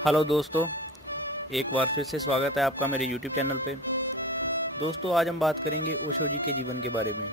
Hello दोस्तों, एक बार फिर से स्वागत है आपका मेरे यूट्यूब चैनल पे। दोस्तों, आज हम बात करेंगे ओशो जी के जीवन के बारे में।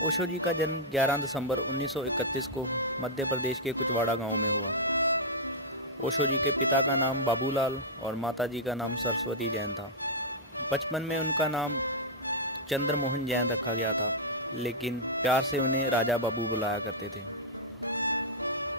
ओशो जी का जन्म 11 दिसंबर 1931 को मध्य प्रदेश के कुचवाड़ा गांव में हुआ। ओशो जी के पिता का नाम बाबूलाल और माता जी का नाम सरस्वती जैन था। बचपन में उनका नाम चंद्रमोहन जैन रखा गया था, लेकिन प्यार से उन्हें राजा बाबू बुलाया करते थे।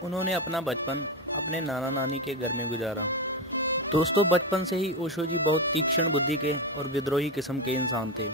उन्होंने अपना बचपन अपने नाना नानी के घर में गुजारा। दोस्तों, बचपन से ही ओशो जी बहुत तीक्ष्ण बुद्धि के और विद्रोही किस्म के इंसान थे।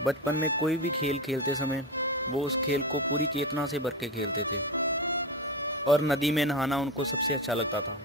बचपन में कोई भी खेल खेलते समय वो उस खेल को पूरी चेतना से भर के खेलते थे और नदी में नहाना उनको सबसे अच्छा लगता था।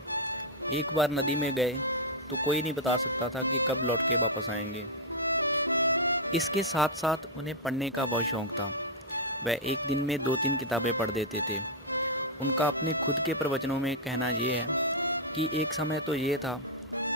एक बार नदी में गए तो कोई नहीं बता सकता था कि कब लौट के वापस आएंगे। इसके साथ साथ उन्हें पढ़ने का बहुत शौक था। वह एक दिन में 2-3 किताबें पढ़ देते थे। उनका अपने खुद के प्रवचनों में कहना ये है कि एक समय तो ये था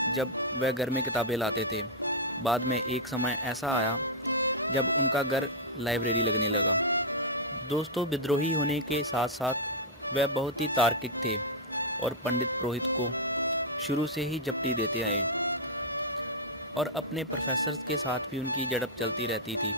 जब वह घर में किताबें लाते थे। बाद में एक समय ऐसा आया जब उनका घर लाइब्रेरी लगने लगा। दोस्तों, विद्रोही होने के साथ साथ वह बहुत ही तार्किक थे और पंडित पुरोहित को शुरू से ही जपटी देते आए और अपने प्रोफेसर्स के साथ भी उनकी झड़प चलती रहती थी,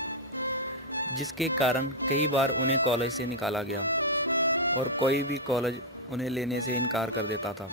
जिसके कारण कई बार उन्हें कॉलेज से निकाला गया और कोई भी कॉलेज उन्हें लेने से इनकार कर देता था।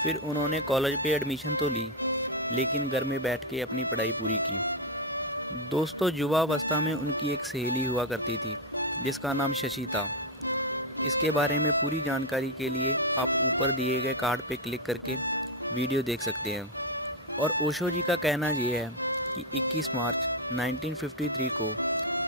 फिर उन्होंने कॉलेज पे एडमिशन तो ली, लेकिन घर में बैठ के अपनी पढ़ाई पूरी की। दोस्तों, युवावस्था में उनकी एक सहेली हुआ करती थी जिसका नाम शशि था। इसके बारे में पूरी जानकारी के लिए आप ऊपर दिए गए कार्ड पे क्लिक करके वीडियो देख सकते हैं। और ओशो जी का कहना ये है कि 21 मार्च 1953 को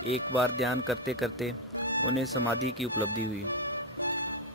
एक बार ध्यान करते करते उन्हें समाधि की उपलब्धि हुई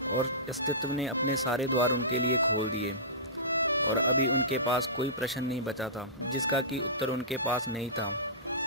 और अस्तित्व ने अपने सारे द्वार उनके लिए खोल दिए और अभी उनके पास कोई प्रश्न नहीं बचा था जिसका कि उत्तर उनके पास नहीं था।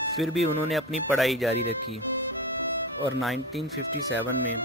फिर भी उन्होंने अपनी पढ़ाई जारी रखी और 1957 में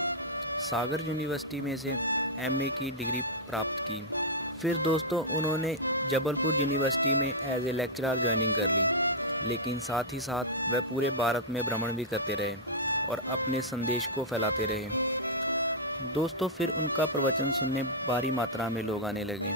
सागर यूनिवर्सिटी में से एमए की डिग्री प्राप्त की। फिर दोस्तों, उन्होंने जबलपुर यूनिवर्सिटी में एज ए लेक्चरर ज्वाइनिंग कर ली, लेकिन साथ ही साथ वह पूरे भारत में भ्रमण भी करते रहे और अपने संदेश को फैलाते रहे। दोस्तों, फिर उनका प्रवचन सुनने भारी मात्रा में लोग आने लगे।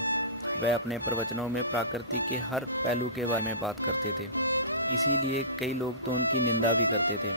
वह अपने प्रवचनों में प्रकृति के हर पहलू के बारे में बात करते थे, इसीलिए कई लोग तो उनकी निंदा भी करते थे।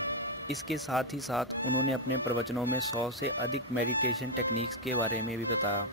इसके साथ ही साथ उन्होंने अपने प्रवचनों में 100 से अधिक मेडिटेशन टेक्निक्स के बारे में भी बताया।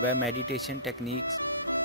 वह मेडिटेशन टेक्निक्स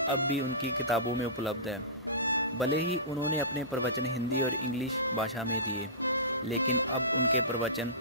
अब भी उनकी किताबों में उपलब्ध है। भले ही उन्होंने अपने प्रवचन हिंदी और इंग्लिश भाषा में दिए, लेकिन अब उनके प्रवचन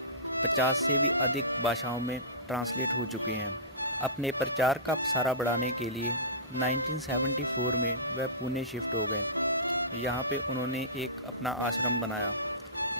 50 से भी अधिक भाषाओं में ट्रांसलेट हो चुके हैं। अपने प्रचार का पसारा बढ़ाने के लिए 1974 में वह पुणे शिफ्ट हो गए। यहाँ पे उन्होंने एक अपना आश्रम बनाया,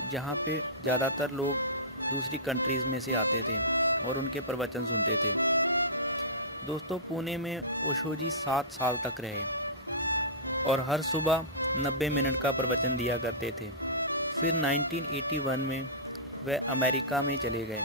जहाँ पे ज़्यादातर लोग दूसरी कंट्रीज़ में से आते थे और उनके प्रवचन सुनते थे। दोस्तों, पुणे में ओशो जी 7 साल तक रहे और हर सुबह 90 मिनट का प्रवचन दिया करते थे। फिर 1981 में वह अमेरिका में चले गए,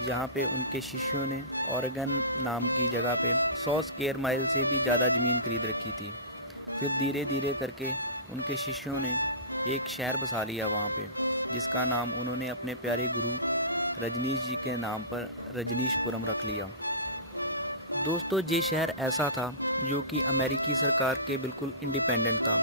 जहाँ पे उनके शिष्यों ने ओरेगन नाम की जगह पे 100 स्क्वायर माइल से भी ज़्यादा ज़मीन खरीद रखी थी। फिर धीरे धीरे करके उनके शिष्यों ने एक शहर बसा लिया वहाँ पे, जिसका नाम उन्होंने अपने प्यारे गुरु रजनीश जी के नाम पर रजनीशपुरम रख लिया। दोस्तों, ये शहर ऐसा था जो कि अमेरिकी सरकार के बिल्कुल इंडिपेंडेंट था।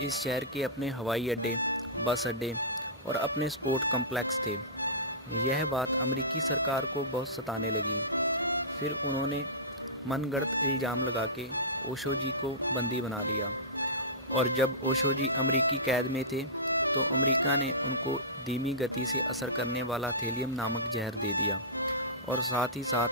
इस शहर के अपने हवाई अड्डे, बस अड्डे और अपने स्पोर्ट कॉम्प्लेक्स थे। यह बात अमेरिकी सरकार को बहुत सताने लगी। फिर उन्होंने मनगढ़ंत इल्ज़ाम लगा के ओशो जी को बंदी बना लिया और जब ओशो जी अमेरिकी कैद में थे तो अमेरिका ने उनको धीमी गति से असर करने वाला थैलियम नामक जहर दे दिया और साथ ही साथ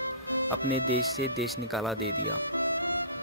अपने देश से देश निकाला दे दिया।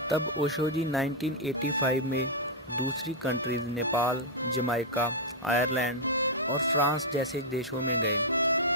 तब ओशो जी 1985 में दूसरी कंट्रीज़ नेपाल, जमाइका, आयरलैंड और फ्रांस जैसे देशों में गए,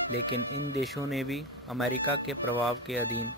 लेकिन इन देशों ने भी अमेरिका के प्रभाव के अधीन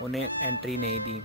उन्हें एंट्री नहीं दी।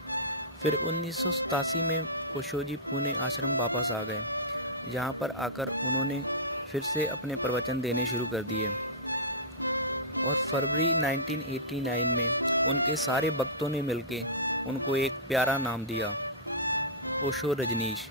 फिर 1987 में ओशो जी पुणे आश्रम वापस आ गए, जहाँ पर आकर उन्होंने फिर से अपने प्रवचन देने शुरू कर दिए और फरवरी 1989 में उनके सारे भक्तों ने मिलके उनको एक प्यारा नाम दिया, ओशो रजनीश।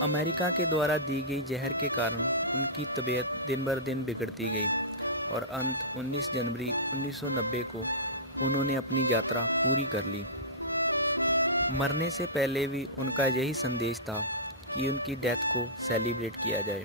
अमेरिका के द्वारा दी गई जहर के कारण उनकी तबीयत दिन बर दिन बिगड़ती गई और अंत 19 जनवरी 1990 को उन्होंने अपनी यात्रा पूरी कर ली। मरने से पहले भी उनका यही संदेश था कि उनकी डेथ को सेलिब्रेट किया जाए।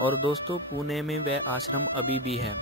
और दोस्तों, पुणे में वह आश्रम अभी भी है,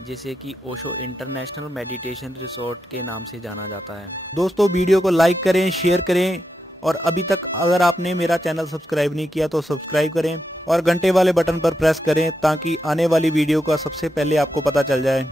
जिसे कि ओशो इंटरनेशनल मेडिटेशन रिसोर्ट के नाम से जाना जाता है। दोस्तों, वीडियो को लाइक करें, शेयर करें, और अभी तक अगर आपने मेरा चैनल सब्सक्राइब नहीं किया तो सब्सक्राइब करें और घंटे वाले बटन पर प्रेस करें ताकि आने वाली वीडियो का सबसे पहले आपको पता चल जाए।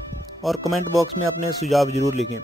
और कमेंट बॉक्स में अपने सुझाव जरूर लिखें।